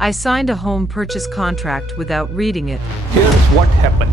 I signed a home purchase contract without reading it. Here's what happened.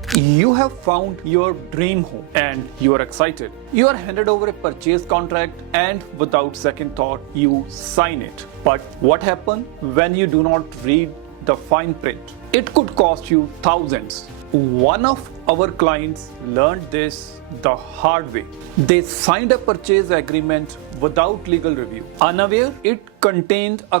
You have found your dream home and you are excited. You are handed over a purchase contract and without second thought, you sign it. But what happens when you do not read the fine print? It could cost you thousands. One of our clients learned this the hard way. They signed a purchase agreement without legal review. Unaware, it contained a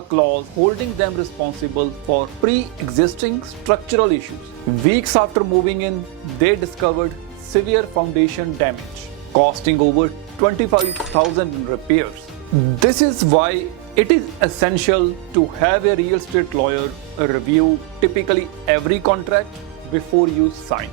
clause holding them responsible for pre-existing structural issues. Weeks after moving in, they discovered severe foundation damage, costing over $25,000 in repairs. This is why it is essential to have a real estate lawyer review typically every contract before you sign.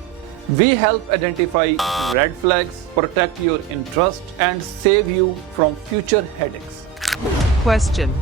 We help identify red flags, protect your interest, and save you from future headaches. Question: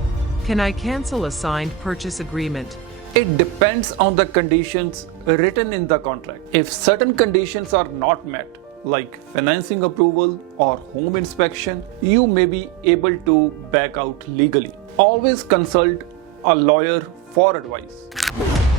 can I cancel a signed purchase agreement? It depends on the conditions written in the contract. If certain conditions are not met, like financing approval or home inspection, you may be able to back out legally. Always consult a lawyer for advice.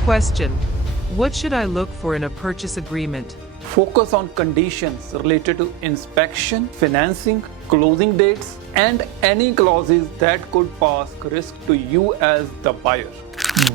Question: what should I look for in a purchase agreement? Focus on conditions related to inspection, financing, closing dates, and any clauses that could pose risk to you as the buyer.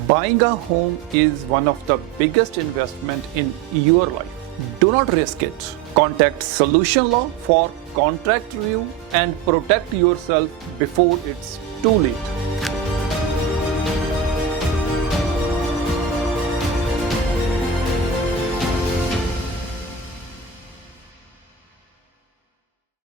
Buying a home is one of the biggest investments in your life. Do not risk it. Contact Solution Law for contract review and protect yourself before it's too late.